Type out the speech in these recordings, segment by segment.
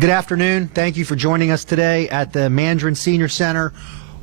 Good afternoon. Thank you for joining us today at the Mandarin Senior Center,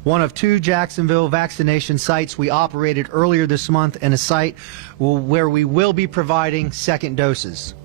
one of two Jacksonville vaccination sites we operated earlier this month, and a site where we will be providing second doses.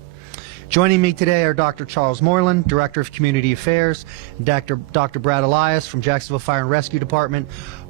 Joining me today are Dr. Charles Moreland, Director of Community Affairs, and Dr. Brad Elias from Jacksonville Fire and Rescue Department.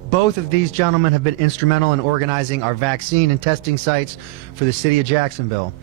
Both of these gentlemen have been instrumental in organizing our vaccine and testing sites for the city of Jacksonville.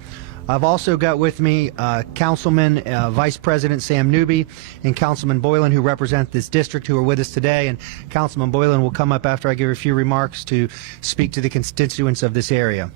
I've also got with me Councilman Vice President Sam Newby and Councilman Boylan, who represent this district, who are with us today. And Councilman Boylan will come up after I give a few remarks to speak to the constituents of this area.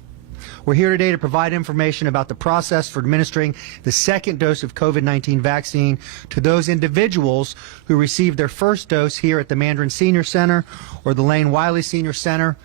We're here today to provide information about the process for administering the second dose of COVID-19 vaccine to those individuals who received their first dose here at the Mandarin Senior Center or the Lane Wiley Senior Center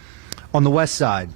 on the west side.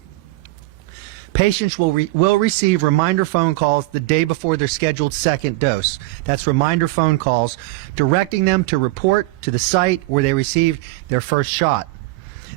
Patients will receive reminder phone calls the day before their scheduled second dose. That's reminder phone calls directing them to report to the site where they received their first shot.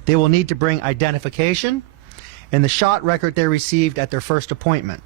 They will need to bring identification and the shot record they received at their first appointment.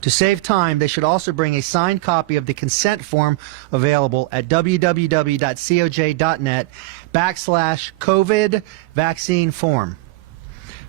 To save time, they should also bring a signed copy of the consent form available at www.coj.net/COVID vaccine form.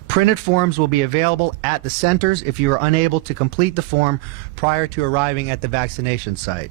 Printed forms will be available at the centers if you are unable to complete the form prior to arriving at the vaccination site.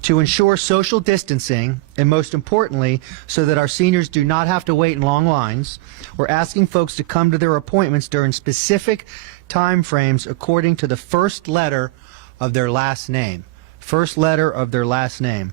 To ensure social distancing, and most importantly, so that our seniors do not have to wait in long lines, we're asking folks to come to their appointments during specific time frames according to the first letter of their last name. First letter of their last name.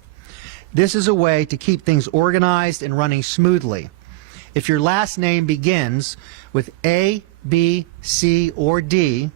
This is a way to keep things organized and running smoothly. If your last name begins with A, B, C, or D,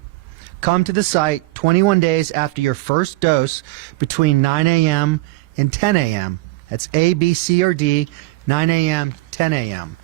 come to the site 21 days after your first dose between 9 a.m. and 10 a.m. That's A, B, C, or D, 9 a.m., 10 a.m.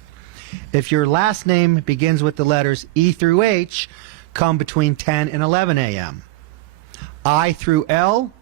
If your last name begins with the letters E through H, come between 10 and 11 a.m. I through L,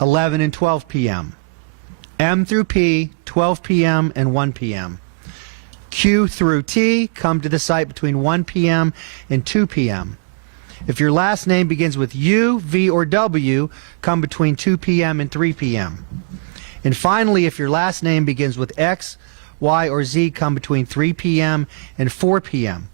11 and 12 p.m. M through P, 12 p.m. and 1 p.m. Q through T, come to the site between 1 p.m. and 2 p.m. If your last name begins with U, V, or W, come between 2 p.m. and 3 p.m. And finally, if your last name begins with X, Y, or Z, come between 3 p.m. and 4 p.m.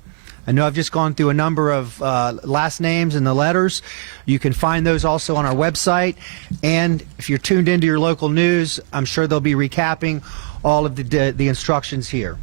I know I've just gone through a number of last names and the letters. You can find those also on our website. And if you're tuned into your local news, I'm sure they'll be recapping all of the instructions here.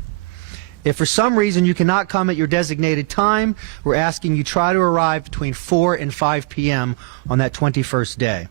If for some reason you cannot come at your designated time, we're asking you try to arrive between 4 and 5 p.m. on that 21st day.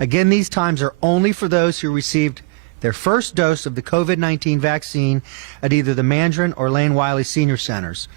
Again, these times are only for those who received their first dose of the COVID-19 vaccine at either the Mandarin or Lane Wiley Senior Centers.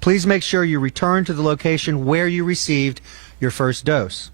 Please make sure you return to the location where you received your first dose.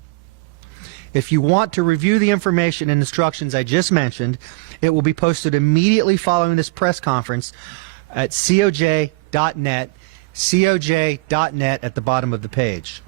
If you want to review the information and instructions I just mentioned, it will be posted immediately following this press conference at coj.net, coj.net at the bottom of the page.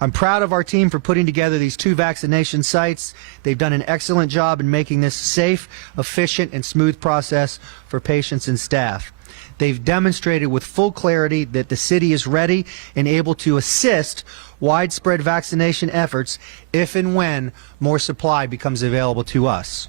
I'm proud of our team for putting together these two vaccination sites. They've done an excellent job in making this safe, efficient, and smooth process for patients and staff. They've demonstrated with full clarity that the city is ready and able to assist widespread vaccination efforts if and when more supply becomes available to us.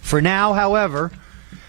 For now, however,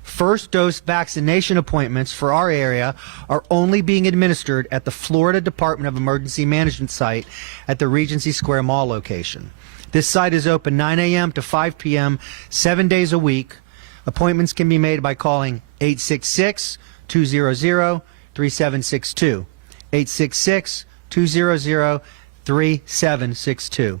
first dose vaccination appointments for our area are only being administered at the Florida Department of Emergency Management site at the Regency Square Mall location. This site is open 9 a.m. to 5 p.m. 7 days a week. Appointments can be made by calling 866-200-3762, 866-200-3762.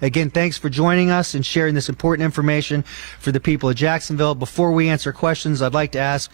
Again, thanks for joining us and sharing this important information for the people of Jacksonville. Before we answer questions, I'd like to ask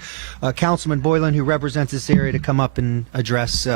Councilman Boylan, who represents this area, to come up and address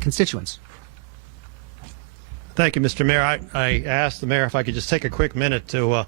constituents. Thank you, Mr. Mayor. I asked the mayor if I could just take a quick minute to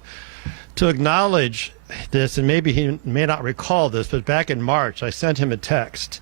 acknowledge this, and maybe he may not recall this, but back in March, I sent him a text.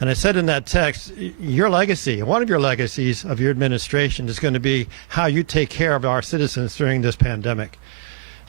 And I said in that text, your legacy, one of your legacies of your administration is going to be how you take care of our citizens during this pandemic.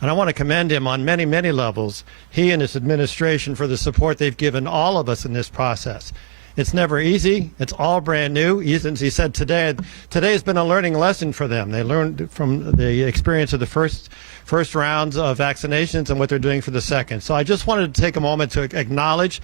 And I want to commend him on many, many levels, he and his administration, for the support they've given all of us in this process. It's never easy. It's all brand new. As he said today has been a learning lesson for them. They learned from the experience of the first rounds of vaccinations and what they're doing for the second. So I just wanted to take a moment to acknowledge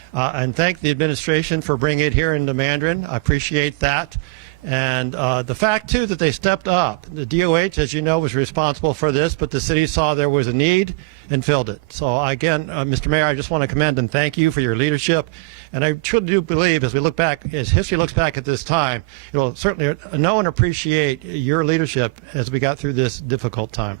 and thank the administration for bringing it here into Mandarin. I appreciate that. And the fact, too, that they stepped up. The DOH, as you know, was responsible for this, but the city saw there was a need and filled it. So, again, Mr. Mayor, I just want to commend and thank you for your leadership. And I truly do believe, as we look back, as history looks back at this time, it will certainly know and appreciate your leadership as we got through this difficult time.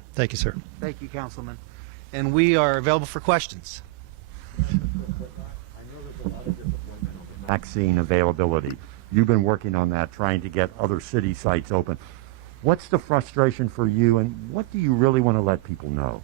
Thank you, sir. Thank you, Councilman. And we are available for questions. Vaccine availability. You've been working on that, trying to get other city sites open. What's the frustration for you, and what do you really want to let people know?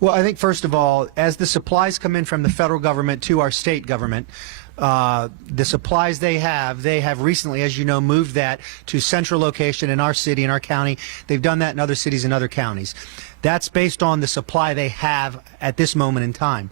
Well, I think, first of all, as the supplies come in from the federal government to our state government, the supplies they have recently, as you know, moved that to central location in our city, in our county. They've done that in other cities and other counties. That's based on the supply they have at this moment in time.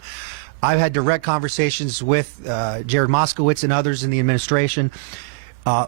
I've had direct conversations with Jared Moskowitz and others in the administration.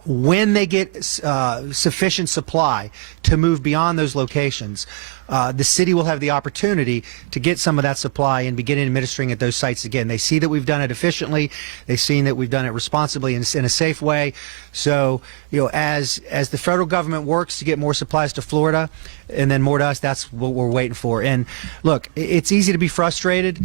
When they get sufficient supply to move beyond those locations, the city will have the opportunity to get some of that supply and begin administering at those sites again. They see that we've done it efficiently. They've seen that we've done it responsibly and in a safe way. So, you know, as the federal government works to get more supplies to Florida and then more to us, that's what we're waiting for. And look, it's easy to be frustrated.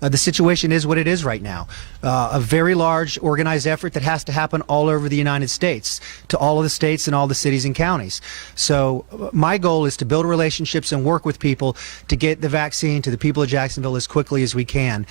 The situation is what it is right now. A very large organized effort that has to happen all over the United States, to all of the states and all the cities and counties. So my goal is to build relationships and work with people to get the vaccine to the people of Jacksonville as quickly as we can.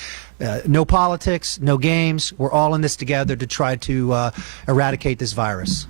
No politics, no games. We're all in this together to try to eradicate this virus.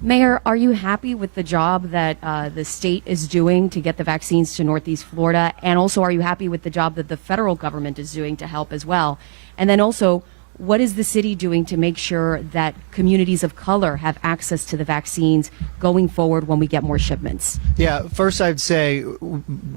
Mayor, are you happy with the job that the state is doing to get the vaccines to Northeast Florida? And also, are you happy with the job that the federal government is doing to help as well? And then also, what is the city doing to make sure that communities of color have access to the vaccines going forward when we get more shipments? Yeah, first I'd say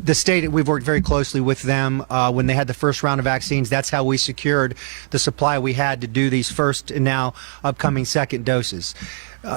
the state, we've worked very closely with them when they had the first round of vaccines. That's how we secured the supply we had to do these first and now upcoming second doses.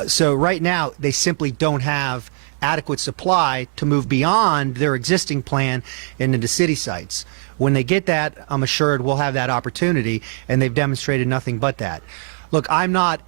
So right now, they simply don't have adequate supply to move beyond their existing plan and into city sites. When they get that, I'm assured we'll have that opportunity, and they've demonstrated nothing but that. Look, I'm not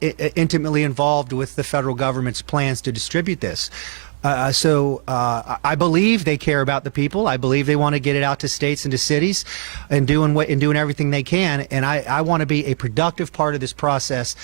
intimately involved with the federal government's plans to distribute this. So I believe they care about the people. I believe they want to get it out to states and to cities and doing everything they can. And I want to be a productive part of this process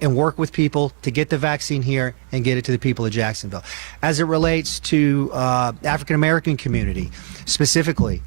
and work with people to get the vaccine here and get it to the people of Jacksonville. As it relates to African American community specifically,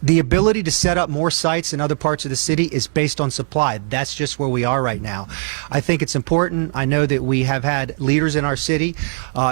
the ability to set up more sites in other parts of the city is based on supply. That's just where we are right now. I think it's important. I know that we have had leaders in our city,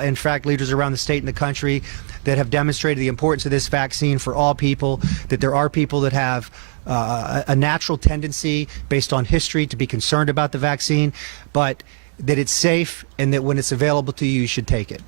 in fact, leaders around the state and the country, that have demonstrated the importance of this vaccine for all people, that there are people that have a natural tendency based on history to be concerned about the vaccine, but that it's safe and that when it's available to you, you should take it.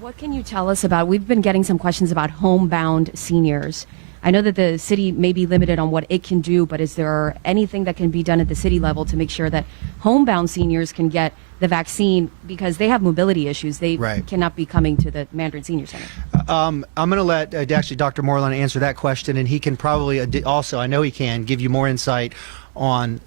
What can you tell us about, we've been getting some questions about homebound seniors. I know that the city may be limited on what it can do, but is there anything that can be done at the city level to make sure that homebound seniors can get the vaccine because they have mobility issues? They cannot be coming to the Mandarin Senior Center. I'm going to let actually Dr. Moreland answer that question, and he can probably also, I know he can, give you more insight on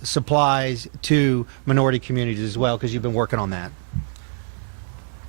supplies to minority communities as well, because you've been working on that.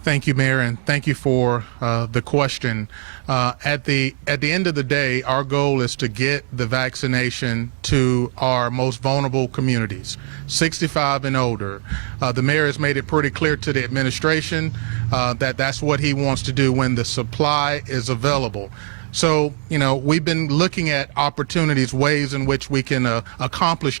Thank you, Mayor, and thank you for the question. At the end of the day, our goal is to get the vaccination to our most vulnerable communities, 65 and older. The mayor has made it pretty clear to the administration that that's what he wants to do when the supply is available. So, you know, we've been looking at opportunities, ways in which we can accomplish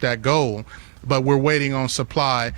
that goal. but we're waiting on supply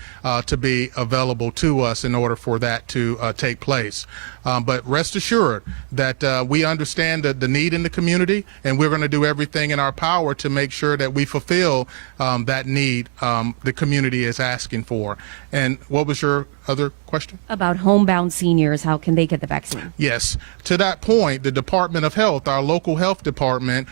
to be available to us in order for that to take place. But rest assured that we understand the need in the community, and we're going to do everything in our power to make sure that we fulfill that need the community is asking for. And what was your other question? About homebound seniors, how can they get the vaccine? Yes. To that point, the Department of Health, our local health department,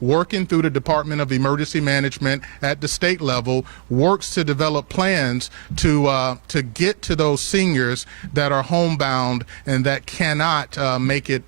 working through the Department of Emergency Management at the state level, works to develop plans to get to those seniors that are homebound and that cannot make it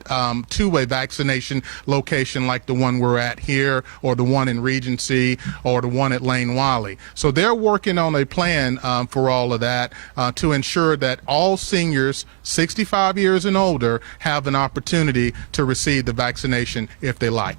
to a vaccination location like the one we're at here, or the one in Regency, or the one at Lane Wiley. So they're working on a plan for all of that to ensure that all seniors 65 years and older have an opportunity to receive the vaccination if they like.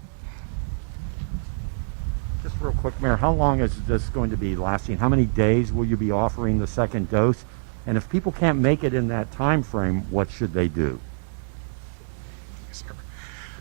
Just real quick, Mayor, how long is this going to be lasting? How many days will you be offering the second dose? And if people can't make it in that time frame, what should they do?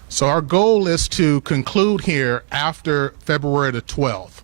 So our goal is to conclude here after February the 12th.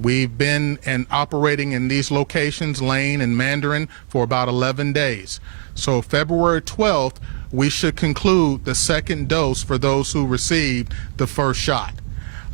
We've been operating in these locations, Lane and Mandarin, for about 11 days. So February 12th, we should conclude the second dose for those who received the first shot.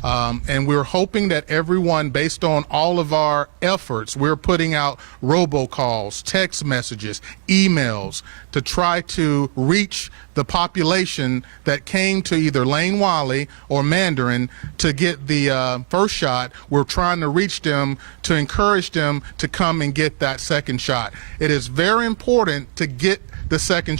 And we're hoping that everyone, based on all of our efforts, we're putting out robocalls, text messages, emails to try to reach the population that came to either Lane Wiley or Mandarin to get the first shot. We're trying to reach them to encourage them to come and get that second shot. It is very important to get the second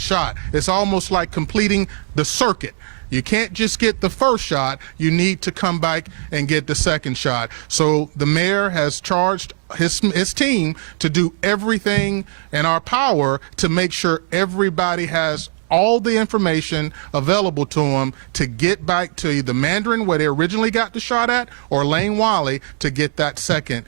shot. It's almost like completing the circuit. You can't just get the first shot. You need to come back and get the second shot. So the mayor has charged his team to do everything in our power to make sure everybody has all the information available to them to get back to either Mandarin, where they originally got the shot at, or Lane Wiley to get that second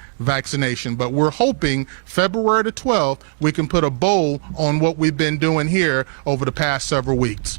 vaccination. But we're hoping February the 12th we can put a bow on what we've been doing here over the past several weeks.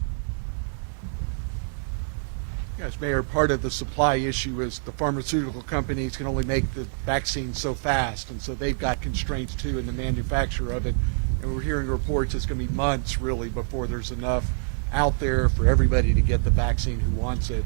Yes, Mayor, part of the supply issue is the pharmaceutical companies can only make the vaccine so fast, and so they've got constraints too in the manufacture of it. And we're hearing reports it's going to be months really before there's enough out there for everybody to get the vaccine who wants it.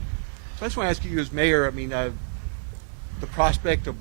So I just want to ask you as mayor, I mean, the prospect of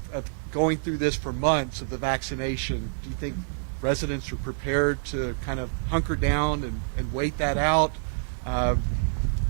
going through this for months of the vaccination, do you think residents are prepared to kind of hunker down and wait that out?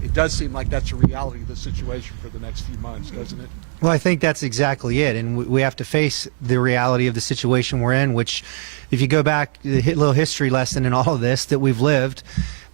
It does seem like that's a reality of the situation for the next few months, doesn't it? Well, I think that's exactly it, and we have to face the reality of the situation we're in, which, if you go back, a little history lesson in all of this that we've lived,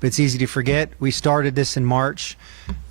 but it's easy to forget. We started this in March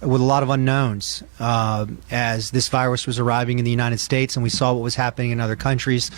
with a lot of unknowns as this virus was arriving in the United States, and we saw what was happening in other countries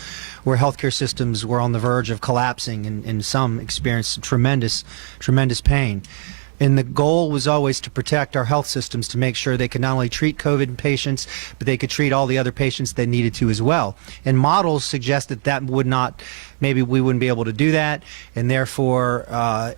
where healthcare systems were on the verge of collapsing, and some experienced tremendous pain. And the goal was always to protect our health systems, to make sure they could not only treat COVID patients, but they could treat all the other patients they needed to as well. And models suggest that would not, maybe we wouldn't be able to do that, and therefore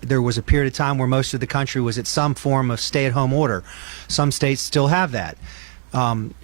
there was a period of time where most of the country was at some form of stay-at-home order. Some states still have that.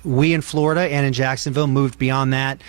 We in Florida and in Jacksonville moved beyond that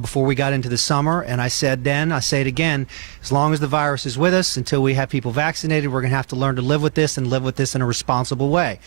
before we got into the summer, and I said then, I say it again, as long as the virus is with us, until we have people vaccinated, we're going to have to learn to live with this, and live with this in a responsible way.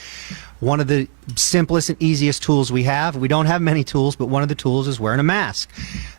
One of the simplest and easiest tools we have, we don't have many tools, but one of the tools is wearing a mask.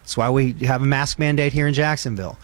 That's why we have a mask mandate here in Jacksonville.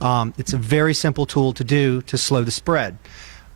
It's a very simple tool to do to slow the spread.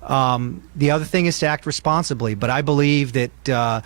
The other thing is to act responsibly, but I believe that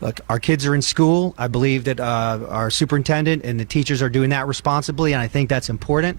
look, our kids are in school. I believe that our superintendent and the teachers are doing that responsibly, and I think that's important.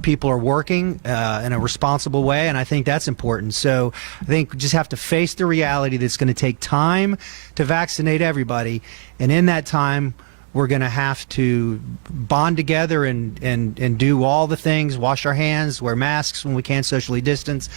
People are working in a responsible way, and I think that's important. So I think we just have to face the reality that it's going to take time to vaccinate everybody, and in that time, we're going to have to bond together and do all the things, wash our hands, wear masks when we can't socially distance,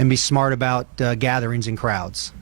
and be smart about gatherings and crowds.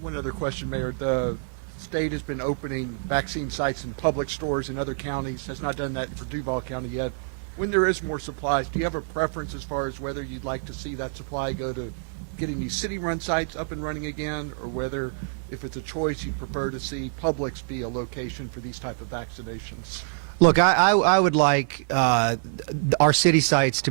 One other question, Mayor. The state has been opening vaccine sites in public stores in other counties, has not done that for Duval County yet. When there is more supplies, do you have a preference as far as whether you'd like to see that supply go to getting these city-run sites up and running again, or whether, if it's a choice, you'd prefer to see Publix be a location for these type of vaccinations? Look, I would like our city sites to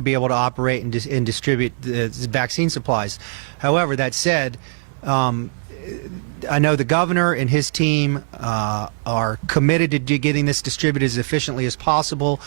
be able to operate and distribute the vaccine supplies. However, that said, I know the governor and his team are committed to getting this distributed as efficiently as possible.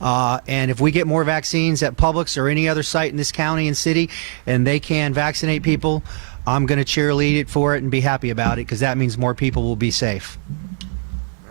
And if we get more vaccines at Publix or any other site in this county and city, and they can vaccinate people, I'm going to cheerlead it for it and be happy about it, because that means more people will be safe.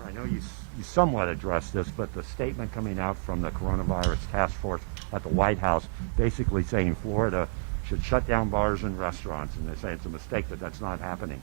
I know you somewhat addressed this, but the statement coming out from the coronavirus task force at the White House basically saying Florida should shut down bars and restaurants, and they say it's a mistake that that's not happening.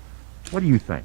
What do you think?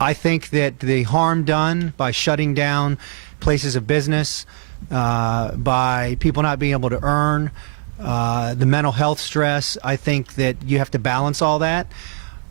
I think that the harm done by shutting down places of business, by people not being able to earn, the mental health stress, I think that you have to balance all that.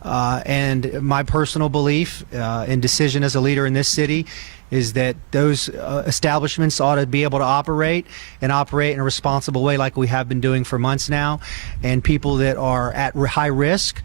And my personal belief and decision as a leader in this city is that those establishments ought to be able to operate in a responsible way, like we have been doing for months now. And people that are at high risk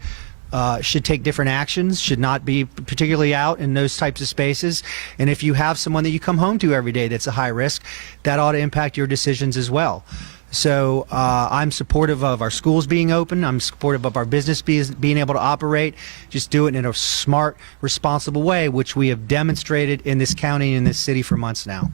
should take different actions, should not be particularly out in those types of spaces. And if you have someone that you come home to every day that's a high risk, that ought to impact your decisions as well. So I'm supportive of our schools being open. I'm supportive of our business being able to operate. Just do it in a smart, responsible way, which we have demonstrated in this county and in this city for months now.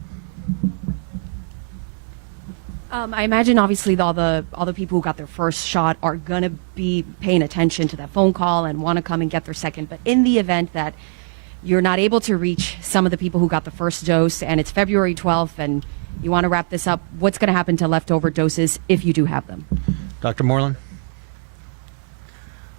I imagine, obviously, all the people who got their first shot are going to be paying attention to that phone call and want to come and get their second. But in the event that you're not able to reach some of the people who got the first dose, and it's February 12th, and you want to wrap this up, what's going to happen to leftover doses if you do have them? Dr. Moreland?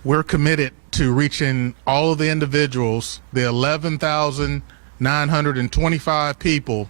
We're committed to reaching all of the individuals, the 11,925 people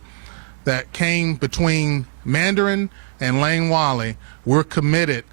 that came between Mandarin and Lane Wally. We're committed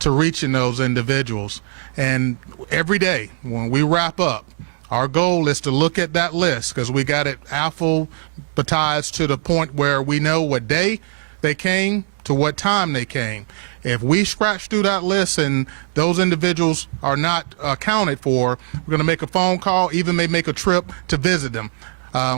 to reaching those individuals. And every day when we wrap up, our goal is to look at that list, because we got it alphabetized to the point where we know what day they came to what time they came. If we scratch through that list and those individuals are not accounted for, we're going to make a phone call, even may make a trip to visit them.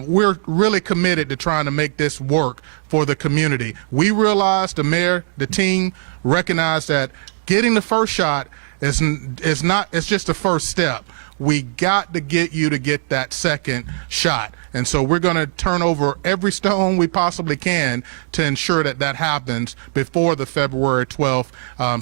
We're really committed to trying to make this work for the community. We realize, the mayor, the team recognize that getting the first shot it's just the first step. We got to get you to get that second shot. And so we're going to turn over every stone we possibly can to ensure that that happens before the February 12th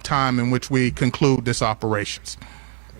time in which we conclude this operations.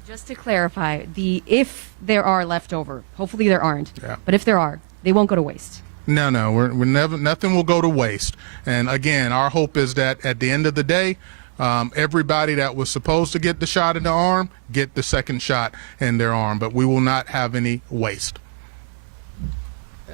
Just to clarify, if there are leftover, hopefully there aren't, Yeah. but if there are, they won't go to waste. No, we're never, nothing will go to waste. And again, our hope is that at the end of the day, everybody that was supposed to get the shot in the arm get the second shot in their arm, but we will not have any waste.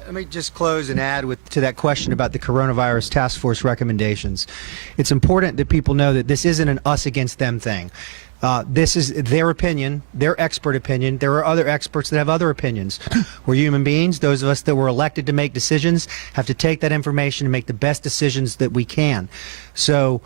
Let me just close and add to that question about the coronavirus task force recommendations. It's important that people know that this isn't an us against them thing. This is their opinion, their expert opinion. There are other experts that have other opinions. We're human beings. Those of us that were elected to make decisions have to take that information and make the best decisions that we can. So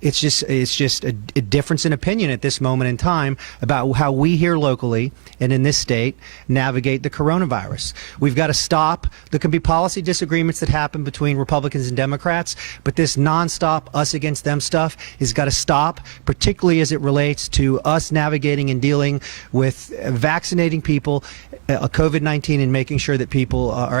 it's just a difference in opinion at this moment in time about how we here locally and in this state navigate the coronavirus. We've got to stop. There can be policy disagreements that happen between Republicans and Democrats, but this nonstop us against them stuff has got to stop, particularly as it relates to us navigating and dealing with vaccinating people, COVID-19, and making sure that people are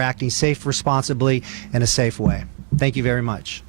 acting safe, responsibly, in a safe way. Thank you very much.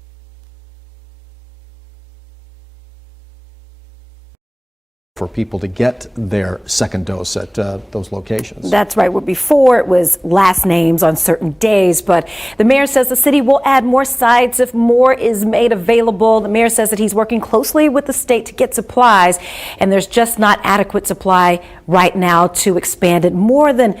For people to get their second dose at those locations. That's right. Where before it was last names on certain days, but the mayor says the city will add more sites if more is made available. The mayor says that he's working closely with the state to get supplies, and there's just not adequate supply right now to expand it. More than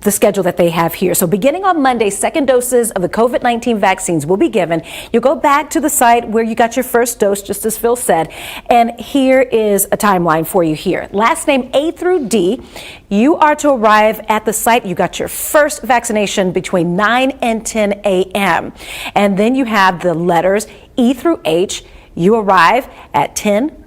the schedule that they have here. So beginning on Monday, second doses of the COVID-19 vaccines will be given. You'll go back to the site where you got your first dose, just as Phil said. And here is a timeline for you here. Last name A through D. You are to arrive at the site. You got your first vaccination between 9 and 10 a.m. And then you have the letters E through H. You arrive at 10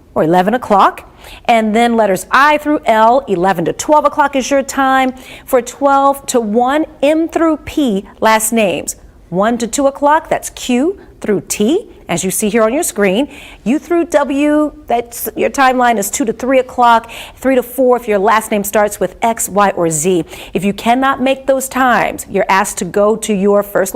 or 11 o'clock. And then letters I through L, 11 to 12 o'clock is your time. For 12 to 1, M through P, last names. 1 to 2 o'clock, that's Q through T, as you see here on your screen. U through W, that's your timeline is 2 to 3 o'clock. 3 to 4 if your last name starts with X, Y, or Z. If you cannot make those times, you're asked to go to your first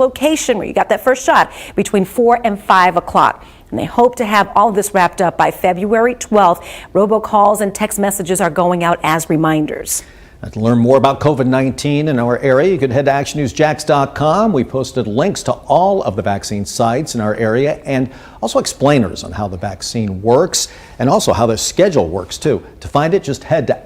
location where you got that first shot between 4 and 5 o'clock. And they hope to have all of this wrapped up by February 12th. Robocalls and text messages are going out as reminders. And to learn more about COVID-19 in our area, you can head to actionnewsjax.com. We posted links to all of the vaccine sites in our area and also explainers on how the vaccine works and also how the schedule works too. To find it, just head to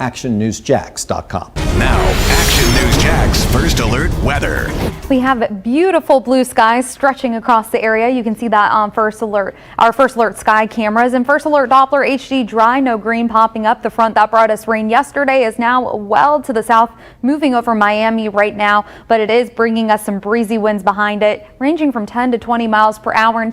actionnewsjax.com. Now, Action News Jax First Alert Weather. We have beautiful blue skies stretching across the area. You can see that on First Alert, our First Alert sky cameras. And First Alert Doppler HD dry, no green popping up. The front that brought us rain yesterday is now well to the south, moving over Miami right now, but it is bringing us some breezy winds behind it, ranging from 10 to 20 miles per hour, and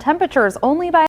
temperatures only by